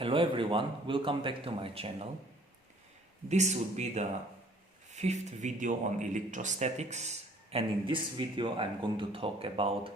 Hello everyone, welcome back to my channel. This would be the fifth video on electrostatics, and in this video I'm going to talk about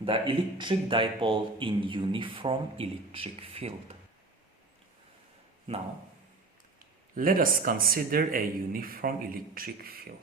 the electric dipole in uniform electric field. Now, let us consider a uniform electric field.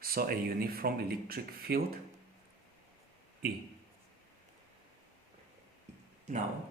So a uniform electric field E. Now,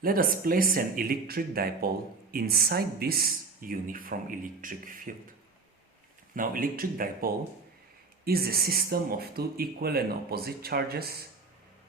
let us place an electric dipole inside this uniform electric field. Now, electric dipole is a system of two equal and opposite charges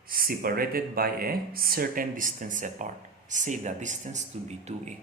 separated by a certain distance apart. Say the distance to be 2a.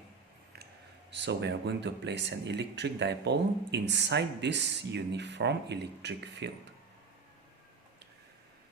So we are going to place an electric dipole inside this uniform electric field.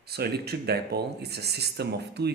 So electric dipole is a system of two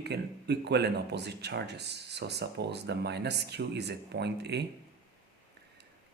equal and opposite charges. So suppose the minus q is at point A,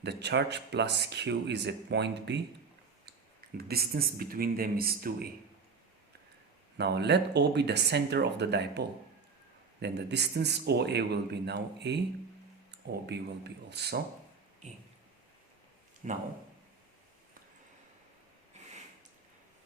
the charge plus q is at point B, the distance between them is 2a. Now let O be the center of the dipole. Then the distance OA will be now A, OB will be also A. Now,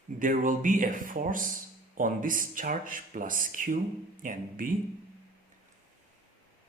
there will be a force on this charge plus Q and B,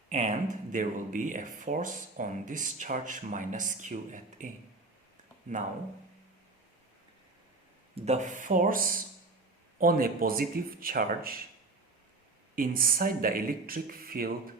and there will be a force on this charge minus Q at A. Now, the force on a positive charge inside the electric field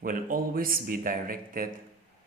will always be directed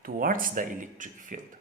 towards the electric field.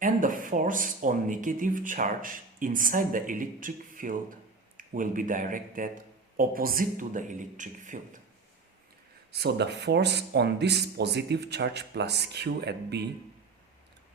And the force on negative charge inside the electric field will be directed opposite to the electric field. So the force on this positive charge plus Q at B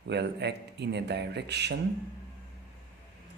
will act in a direction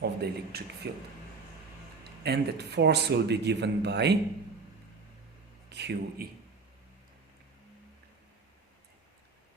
of the electric field. And that force will be given by QE.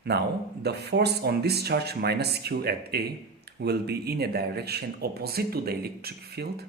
Now, the force on this charge minus Q at A will be in a direction opposite to the electric field.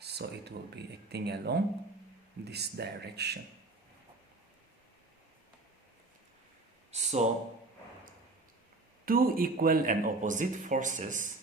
So it will be acting along this direction. So, two equal and opposite forces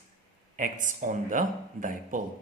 acts on the dipole.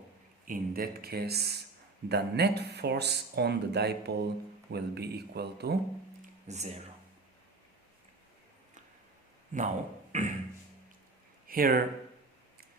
In that case, the net force on the dipole will be equal to 0. Now, here,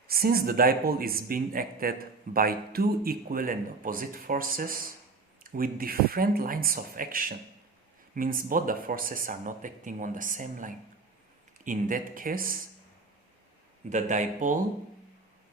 since the dipole is being acted by two equal and opposite forces with different lines of action, means both the forces are not acting on the same line. In that case, the dipole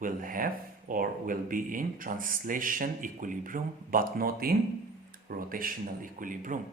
will have or will be in translation equilibrium but not in rotational equilibrium.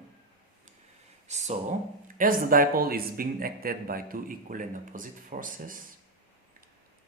So, as the dipole is being acted by two equal and opposite forces,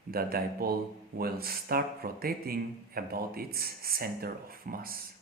the dipole will start rotating about its center of mass.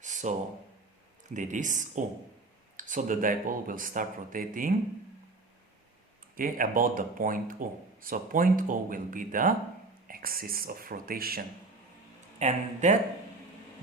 So, that is O. So, the dipole will start rotating about the point O. So, point O will be the axis of rotation. And that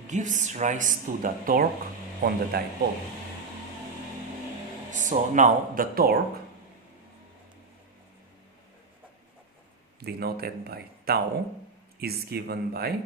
gives rise to the torque on the dipole. So now the torque, denoted by tau, is given by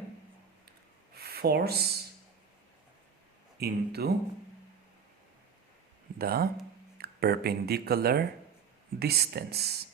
force into the perpendicular distance.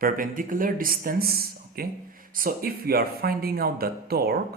Perpendicular distance, okay. So if you are finding out the torque,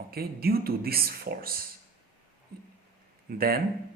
okay, due to this force, then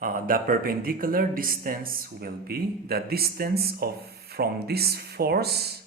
the perpendicular distance will be the distance from this force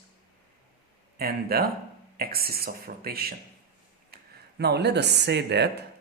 and the axis of rotation. Now let us say that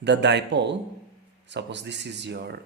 the dipole, suppose this is your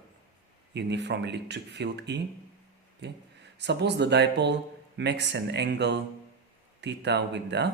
uniform electric field E, okay. Suppose the dipole makes an angle theta with the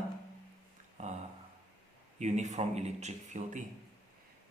uniform electric field E.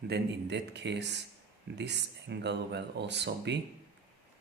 Then in that case, this angle will also be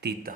theta.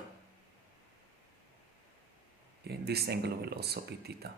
Okay, this angle will also be theta.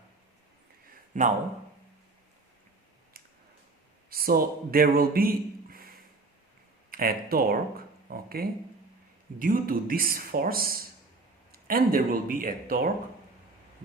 Now, so there will be a torque, okay, due to this force, and there will be a torque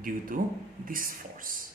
due to this force.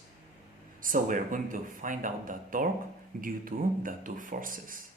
So we are going to find out the torque due to the two forces.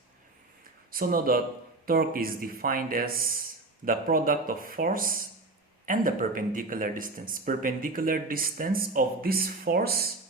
So now the torque is defined as the product of force and the perpendicular distance. Perpendicular distance of this force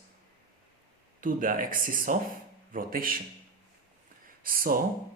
to the axis of rotation. So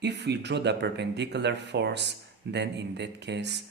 if we draw the perpendicular force, then in that case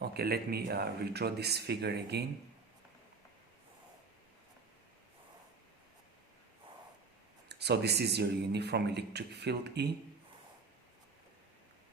okay, let me redraw this figure again. So this is your uniform electric field E.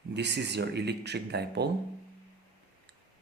This is your electric dipole.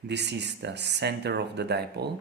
This is the center of the dipole.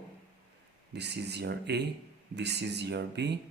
This is your A. This is your B.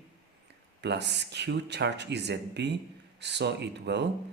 Plus Q charge is at B. So it will,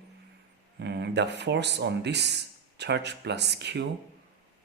the force on this charge plus Q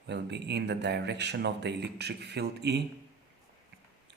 will be in the direction of the electric field E.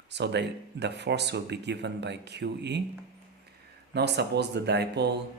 So the force will be given by QE. Now suppose the dipole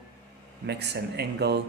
makes an angle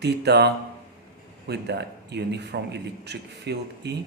theta with the uniform electric field E.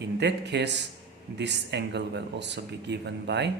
In that case, this angle will also be given by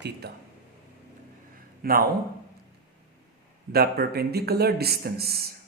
theta. Now, the perpendicular distance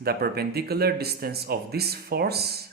of this force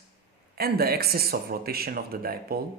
and the axis of rotation of the dipole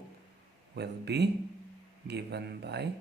will be given by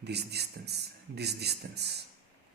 this distance.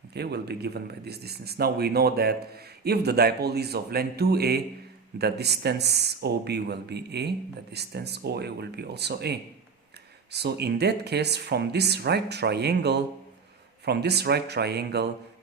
Okay, will be given by this distance. Now we know that if the dipole is of length 2a, the distance OB will be a, the distance OA will be also a. So in that case, from this right triangle,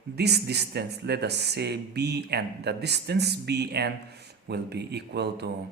this distance, let us say BN, the distance BN will be equal to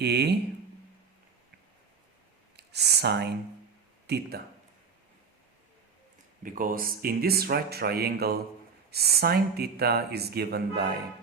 A sine theta. Because in this right triangle, sine theta is given by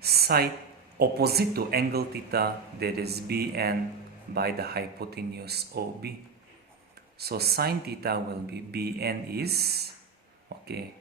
side opposite to angle theta, that is BN, by the hypotenuse OB. So sine theta will be BN is, okay,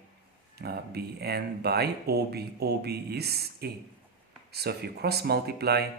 BN by OB. OB is A. So if you cross multiply,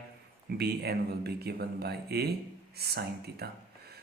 BN will be given by A sine theta.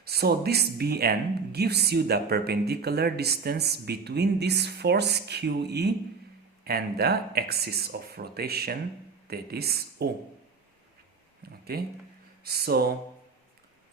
So this BN gives you the perpendicular distance between this force QE and the axis of rotation, that is O. Okay, so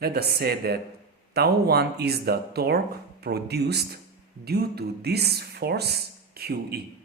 let us say that tau 1 is the torque produced due to this force QE.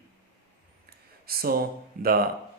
So that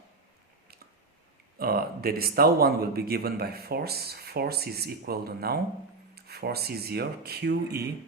is tau 1 will be given by force. Force is equal to, now force is your QE.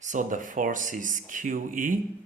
So the force is QE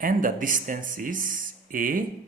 and the distance is A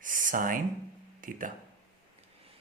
sine theta.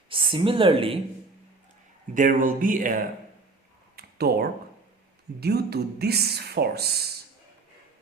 Similarly, there will be a torque due to this force.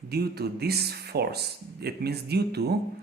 It means due to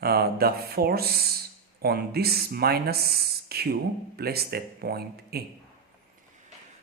the force on this minus Q placed at point A.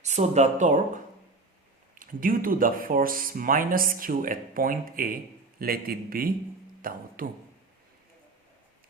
So the torque due to the force minus Q at point A, let it be tau 2.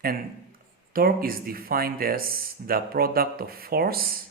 And torque is defined as the product of force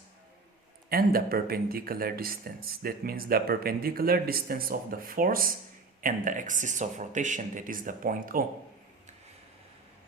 and the perpendicular distance. That means the perpendicular distance of the force and the axis of rotation, that is the point O.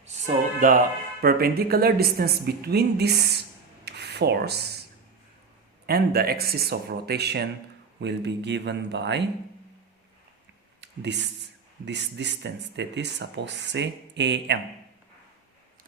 So the perpendicular distance between this force and the axis of rotation will be given by this distance, that is, suppose say AM.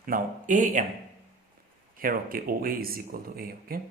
Now AM here, okay, OA is equal to A, okay.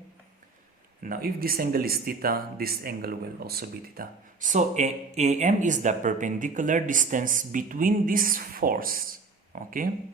Now if this angle is theta, this angle will also be theta. So AM is the perpendicular distance between this force, okay,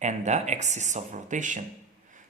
and the axis of rotation.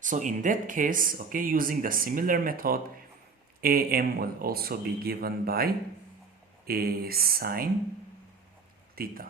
So in that case, okay, using the similar method, AM will also be given by A sine theta.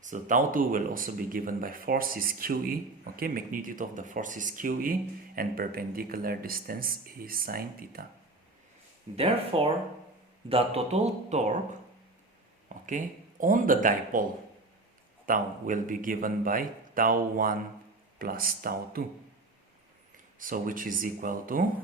So tau 2 will also be given by force is QE. Okay, magnitude of the force is QE and perpendicular distance is sine theta. Therefore, the total torque, okay, on the dipole tau will be given by tau 1 plus tau 2. So which is equal to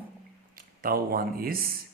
tau 1 is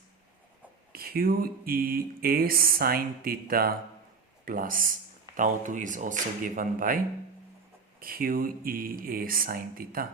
QEA sine theta plus tau 2 is also given by QEA sine theta.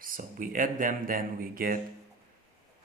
So we add them, then we get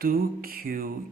2QEA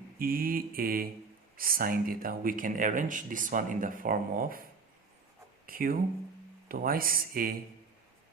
sine theta. We can arrange this one in the form of Q twice A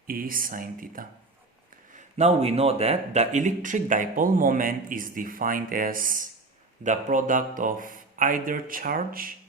E sine theta. Now we know that the electric dipole moment is defined as the product of either charge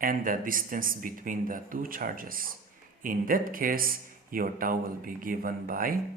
and the distance between the two charges. In that case, your tau will be given by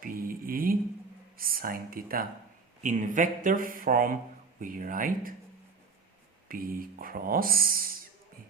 PE sine theta. In vector form, we write P cross E.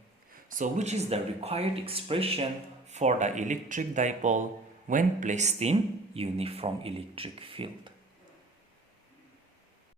So which is the required expression for the electric dipole when placed in uniform electric field?